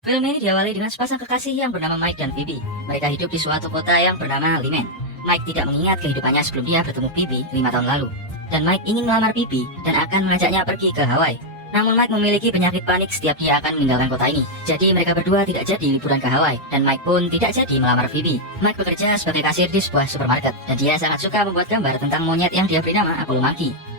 Film ini diawali dengan sepasang kekasih yang bernama Mike dan Phoebe. Mereka hidup di suatu kota yang bernama Limen. Mike tidak mengingat kehidupannya sebelum dia bertemu Phoebe 5 tahun lalu. Dan Mike ingin melamar Phoebe dan akan mengajaknya pergi ke Hawaii. Namun Mike memiliki penyakit panik setiap dia akan meninggalkan kota ini. Jadi mereka berdua tidak jadi liburan ke Hawaii dan Mike pun tidak jadi melamar Phoebe. Mike bekerja sebagai kasir di sebuah supermarket dan dia sangat suka membuat gambar tentang monyet yang dia beri nama Apollo Monkey.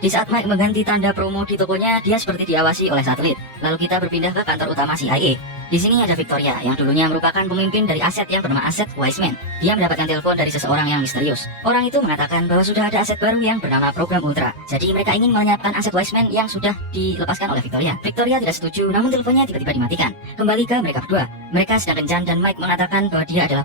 Di saat Mike mengganti tanda promo di tokonya, dia seperti diawasi oleh satelit. Lalu kita berpindah ke kantor utama CIA. Di sini ada Victoria yang dulunya merupakan pemimpin dari aset yang bernama Aset Wiseman. Dia mendapatkan telepon dari seseorang yang misterius. Orang itu mengatakan bahwa sudah ada aset baru yang bernama Program Ultra. Jadi mereka ingin melenyapkan aset Wiseman yang sudah dilepaskan oleh Victoria. Victoria tidak setuju, namun teleponnya tiba-tiba dimatikan. Kembali ke mereka berdua. Mereka sedang kencan dan Mike mengatakan bahwa dia adalah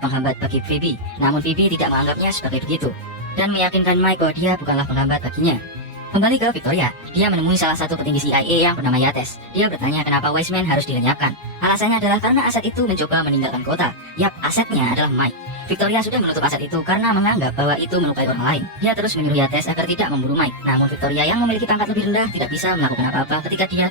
penghambat bagi Phoebe. Namun Phoebe tidak menganggapnya sebagai begitu dan meyakinkan Mike bahwa dia bukanlah penghambat baginya. Kembali ke Victoria, dia menemui salah satu petinggi CIA yang bernama Yates. Dia bertanya kenapa Wiseman harus dilenyapkan. Alasannya adalah karena aset itu mencoba meninggalkan kota. Yap, asetnya adalah Mike. Victoria sudah menutup aset itu karena menganggap bahwa itu melukai orang lain. Dia terus menyuruh Yates agar tidak memburu Mike. Namun Victoria yang memiliki pangkat lebih rendah tidak bisa melakukan apa-apa ketika dia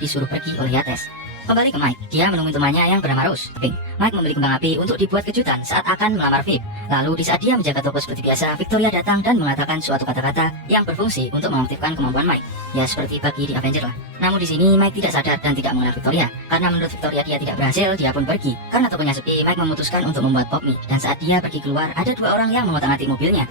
disuruh pergi oleh Yates. Kembali ke Mike, dia menemui temannya yang bernama Rose. Mike membeli kembang api untuk dibuat kejutan saat akan melamar Viv. Lalu di saat dia menjaga toko seperti biasa, Victoria datang dan mengatakan suatu kata-kata yang berfungsi untuk mengaktifkan kemampuan Mike. Ya seperti bagi di Avenger lah. Namun di sini Mike tidak sadar dan tidak mengenal Victoria. Karena menurut Victoria dia tidak berhasil, dia pun pergi. Karena tokonya sepi, Mike memutuskan untuk membuat pop mie. Dan saat dia pergi keluar, ada dua orang yang mengotak-atik mobilnya.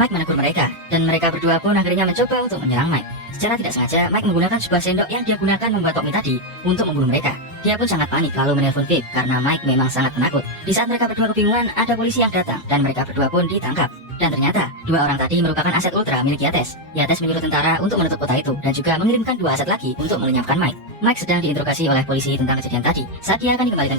Mike menegur mereka, dan mereka berdua pun akhirnya mencoba untuk menyerang Mike. Secara tidak sengaja, Mike menggunakan sebuah sendok yang dia gunakan membuat pop mie tadi untuk membunuh mereka. Dia pun sangat panik lalu menelpon Viv karena Mike memang sangat penakut. Di saat mereka berdua kebingungan, ada polisi yang datang dan mereka berdua pun ditangkap. Dan ternyata, dua orang tadi merupakan aset ultra milik Yates. Yates menyuruh tentara untuk menutup kota itu dan juga mengirimkan dua aset lagi untuk melenyapkan Mike. Mike sedang diinterogasi oleh polisi tentang kejadian tadi. Saat dia akan dikembalikan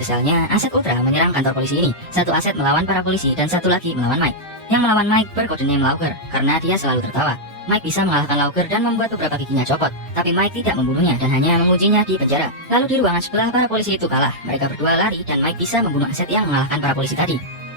ke selnya, aset ultra menyerang kantor polisi ini. Satu aset melawan para polisi dan satu lagi melawan Mike. Yang melawan Mike berkode name Lauker karena dia selalu tertawa. Mike bisa mengalahkan Lauker dan membuat beberapa giginya copot. Tapi Mike tidak membunuhnya dan hanya mengujinya di penjara. Lalu di ruangan sebelah para polisi itu kalah. Mereka berdua lari dan Mike bisa membunuh aset yang mengalahkan para polisi tadi.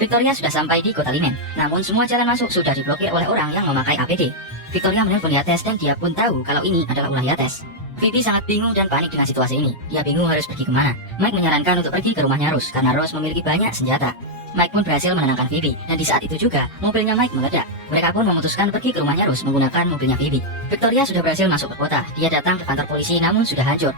Victoria sudah sampai di kota Limen, namun semua jalan masuk sudah diblokir oleh orang yang memakai APD. Victoria menelpon Yates dan dia pun tahu kalau ini adalah ulah Yates. Phoebe sangat bingung dan panik dengan situasi ini. Dia bingung harus pergi kemana. Mike menyarankan untuk pergi ke rumahnya Rose karena Rose memiliki banyak senjata. Mike pun berhasil menenangkan Phoebe, dan di saat itu juga mobilnya Mike meledak. Mereka pun memutuskan pergi ke rumahnya Rose menggunakan mobilnya Phoebe. Victoria sudah berhasil masuk ke kota. Dia datang ke kantor polisi namun sudah hancur.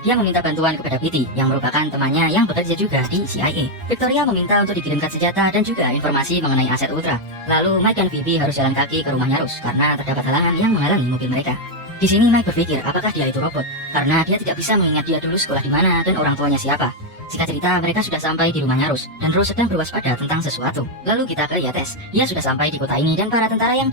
Dia meminta bantuan kepada Petey yang merupakan temannya yang bekerja juga di CIA. Victoria meminta untuk dikirimkan senjata dan juga informasi mengenai aset ultra. Lalu Mike dan Phoebe harus jalan kaki ke rumahnya Rose karena terdapat halangan yang menghalangi mobil mereka. Di sini Mike berpikir apakah dia itu robot, karena dia tidak bisa mengingat dia dulu sekolah di mana dan orang tuanya siapa. Singkat cerita, mereka sudah sampai di rumahnya Rose, dan Rose sedang berwaspada tentang sesuatu. Lalu kita ke Yates. Dia sudah sampai di kota ini, dan para tentara yang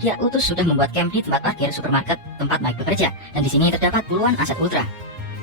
dia utus sudah membuat camp di tempat parkir supermarket tempat Mike bekerja. Dan di sini terdapat puluhan aset ultra.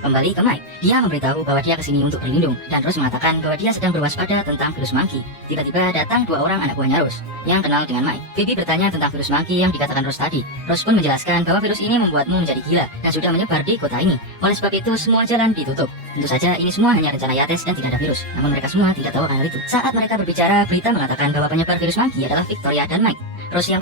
Kembali ke Mike, dia memberitahu bahwa dia kesini untuk berlindung, dan Rose mengatakan bahwa dia sedang berwaspada tentang virus monkey. Tiba-tiba datang dua orang anak buahnya Rose, yang kenal dengan Mike. Phoebe bertanya tentang virus monkey yang dikatakan Rose tadi. Rose pun menjelaskan bahwa virus ini membuatmu menjadi gila, dan sudah menyebar di kota ini. Oleh sebab itu, semua jalan ditutup. Tentu saja, ini semua hanya rencana Yates dan tidak ada virus. Namun mereka semua tidak tahu akan hal itu. Saat mereka berbicara, berita mengatakan bahwa penyebar virus monkey adalah Victoria dan Mike. Rose yang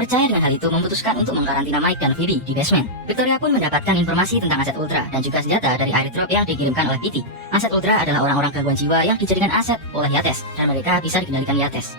percaya dengan hal itu memutuskan untuk mengkarantina Mike dan Phoebe di basement. Victoria pun mendapatkan informasi tentang aset ultra dan juga senjata dari airdrop yang dikirimkan oleh Petey. Aset ultra adalah orang-orang gangguan jiwa yang dijadikan aset oleh Yates dan mereka bisa dikendalikan Yates.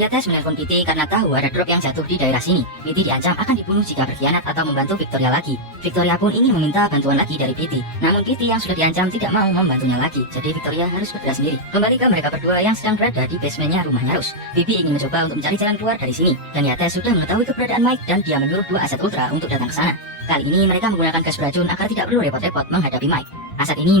Yates menelpon Petey karena tahu ada drop yang jatuh di daerah sini. Petey diancam akan dibunuh jika berkhianat atau membantu Victoria lagi. Victoria pun ingin meminta bantuan lagi dari Petey. Namun Petey yang sudah diancam tidak mau membantunya lagi. Jadi Victoria harus bergerak sendiri. Kembali ke mereka berdua yang sedang berada di basementnya rumahnya Rose. Phoebe ingin mencoba untuk mencari jalan keluar dari sini. Dan Yates sudah mengetahui keberadaan Mike dan dia menyuruh dua aset ultra untuk datang ke sana. Kali ini mereka menggunakan gas beracun agar tidak perlu repot-repot menghadapi Mike. Aset ini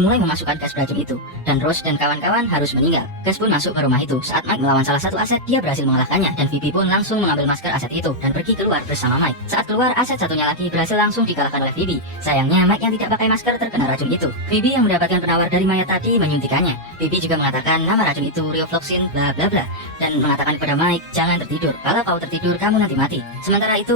mulai memasukkan gas beracun itu, dan Rose dan kawan-kawan harus meninggal. Gas pun masuk ke rumah itu. Saat Mike melawan salah satu aset, dia berhasil mengalahkannya, dan Phoebe pun langsung mengambil masker aset itu dan pergi keluar bersama Mike. Saat keluar, aset satunya lagi berhasil langsung dikalahkan oleh Phoebe. Sayangnya Mike yang tidak pakai masker terkena racun itu. Phoebe yang mendapatkan penawar dari mayat tadi menyuntikannya. Phoebe juga mengatakan nama racun itu Riofloxin bla bla bla, dan mengatakan kepada Mike, jangan tertidur. Kalau kau tertidur, kamu nanti mati. Sementara itu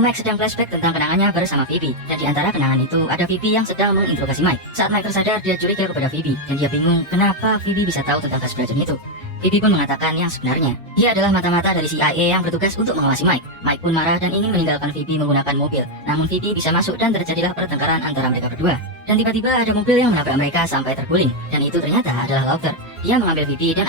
Mike sedang flashback tentang kenangannya bersama Phoebe, dan di antara kenangan itu ada Phoebe yang sedang menginterogasi Mike. Saat Mike tersadar, dia curiga kepada Phoebe, dan dia bingung kenapa Phoebe bisa tahu tentang gas beracun itu. Phoebe pun mengatakan yang sebenarnya. Dia adalah mata-mata dari CIA yang bertugas untuk mengawasi Mike. Mike pun marah dan ingin meninggalkan Phoebe menggunakan mobil. Namun Phoebe bisa masuk dan terjadilah pertengkaran antara mereka berdua. Dan tiba-tiba ada mobil yang menabrak mereka sampai terguling. Dan itu ternyata adalah Lauker. Dia mengambil Phoebe dan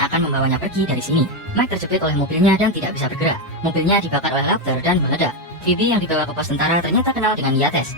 akan membawanya pergi dari sini. Mike terjepit oleh mobilnya dan tidak bisa bergerak. Mobilnya dibakar oleh Laughter dan meledak. Phoebe yang dibawa ke pos tentara ternyata kenal dengan Yates.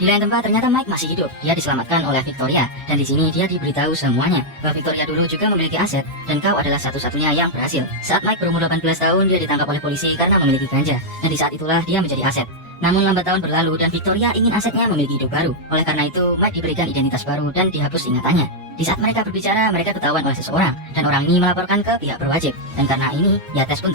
Di lain tempat ternyata Mike masih hidup. Dia diselamatkan oleh Victoria dan di sini dia diberitahu semuanya bahwa Victoria dulu juga memiliki aset dan kau adalah satu-satunya yang berhasil. Saat Mike berumur 18 tahun dia ditangkap oleh polisi karena memiliki ganja dan di saat itulah dia menjadi aset. Namun lambat tahun berlalu dan Victoria ingin asetnya memiliki hidup baru. Oleh karena itu Mike diberikan identitas baru dan dihapus ingatannya. Di saat mereka berbicara mereka ketahuan oleh seseorang dan orang ini melaporkan ke pihak berwajib. Dan karena ini Yates pun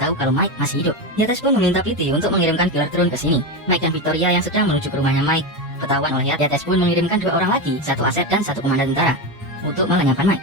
tahu kalau Mike masih hidup. Yates pun meminta Pity untuk mengirimkan Killer Drone ke sini. Mike dan Victoria yang sedang menuju ke rumahnya Mike ketahuan oleh Yates pun mengirimkan 2 orang lagi, 1 aset dan 1 komandan tentara untuk melenyapkan Mike.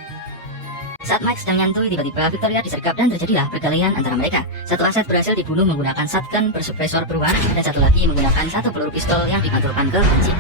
Saat Mike sedang nyantui, tiba-tiba Victoria disergap dan terjadilah perkelahian antara mereka. 1 aset berhasil dibunuh menggunakan shotgun bersuppressor berwarna dan 1 lagi menggunakan 1 peluru pistol yang dipantulkan ke panci.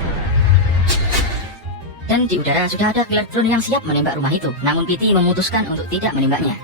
Dan di udara sudah ada Killer Drone yang siap menembak rumah itu. Namun Pity memutuskan untuk tidak menembaknya.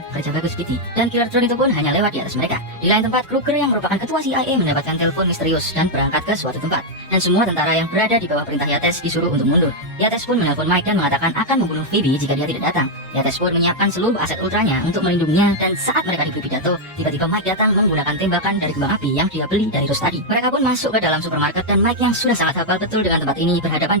Kerja bagus Pity. Dan Killer Drone itu pun hanya lewat di atas mereka. Di lain tempat, Kruger yang merupakan ketua CIA mendapatkan telepon misterius dan berangkat ke suatu tempat. Dan semua tentara yang berada di bawah perintah Yates disuruh untuk mundur. Yates pun menelpon Mike dan mengatakan akan membunuh Phoebe jika dia tidak datang. Yates pun menyiapkan seluruh aset ultranya untuk melindunginya dan saat mereka diberi pidato, tiba-tiba Mike datang menggunakan tembakan dari kembang api yang dia beli dari Rustadi. Mereka pun masuk ke dalam supermarket dan Mike yang sudah sangat hafal betul dengan tempat ini berhadapan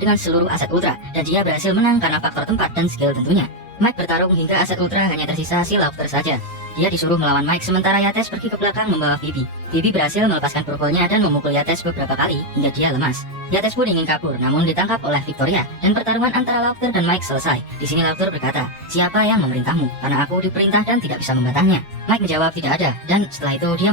dengan seluruh aset ultra dan dia berhasil menang karena faktor tempat dan skill tentunya. Mike bertarung hingga aset ultra hanya tersisa si Laughter saja. Dia disuruh melawan Mike sementara Yates pergi ke belakang membawa Phoebe. Phoebe berhasil melepaskan pukulnya dan memukul Yates beberapa kali hingga dia lemas. Yates pun ingin kabur namun ditangkap oleh Victoria dan pertarungan antara Laughter dan Mike selesai. Di sini Laughter berkata, "Siapa yang memerintahmu? Karena aku diperintah dan tidak bisa membatangnya." Mike menjawab tidak ada dan setelah itu dia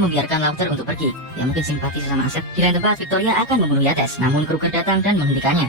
membiarkan Laughter untuk pergi. Dia mungkin simpati sesama aset. Di lain tempat Victoria akan membunuh Yates namun Kruger datang dan menghentikannya.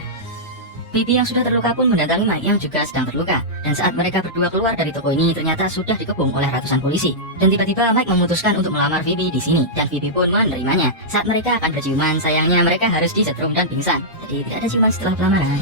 Phoebe yang sudah terluka pun mendatangi Mike yang juga sedang terluka. Dan saat mereka berdua keluar dari toko ini ternyata sudah dikepung oleh ratusan polisi. Dan tiba-tiba Mike memutuskan untuk melamar Phoebe di sini dan Phoebe pun menerimanya. Saat mereka akan berciuman, sayangnya mereka harus disetrum dan pingsan. Jadi tidak ada ciuman setelah pelamaran.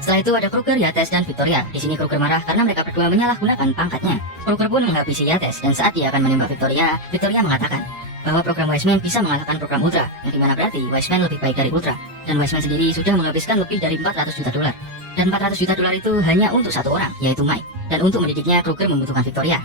Setelah itu ada Kruger, Yates, dan Victoria. Di sini Kruger marah karena mereka berdua menyalahgunakan pangkatnya. Kruger pun menghabisi Yates dan saat dia akan menembak Victoria, Victoria mengatakan bahwa program Wiseman bisa mengalahkan program Ultra, yang dimana berarti Wiseman lebih baik dari Ultra. Dan Wiseman sendiri sudah menghabiskan lebih dari 400 juta dolar. Dan 400 juta dolar itu hanya untuk 1 orang, yaitu Mike. Dan untuk mendidiknya, Kruger membutuhkan Victoria.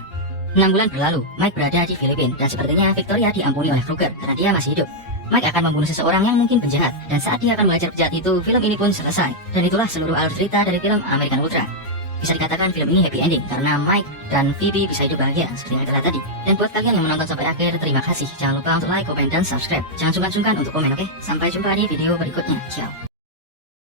6 bulan berlalu, Mike berada di Filipina, dan sepertinya Victoria diampuni oleh Kruger karena dia masih hidup. Mike akan membunuh seseorang yang mungkin penjahat, dan saat dia akan mengajar penjahat itu, film ini pun selesai. Dan itulah seluruh alur cerita dari film American Ultra. Bisa dikatakan film ini happy ending karena Mike dan Phoebe bisa hidup bahagia seperti yang kita lihat tadi. Dan buat kalian yang menonton sampai akhir, terima kasih. Jangan lupa untuk like, komen, dan subscribe. Jangan sungkan-sungkan untuk komen, oke? Sampai jumpa di video berikutnya. Ciao.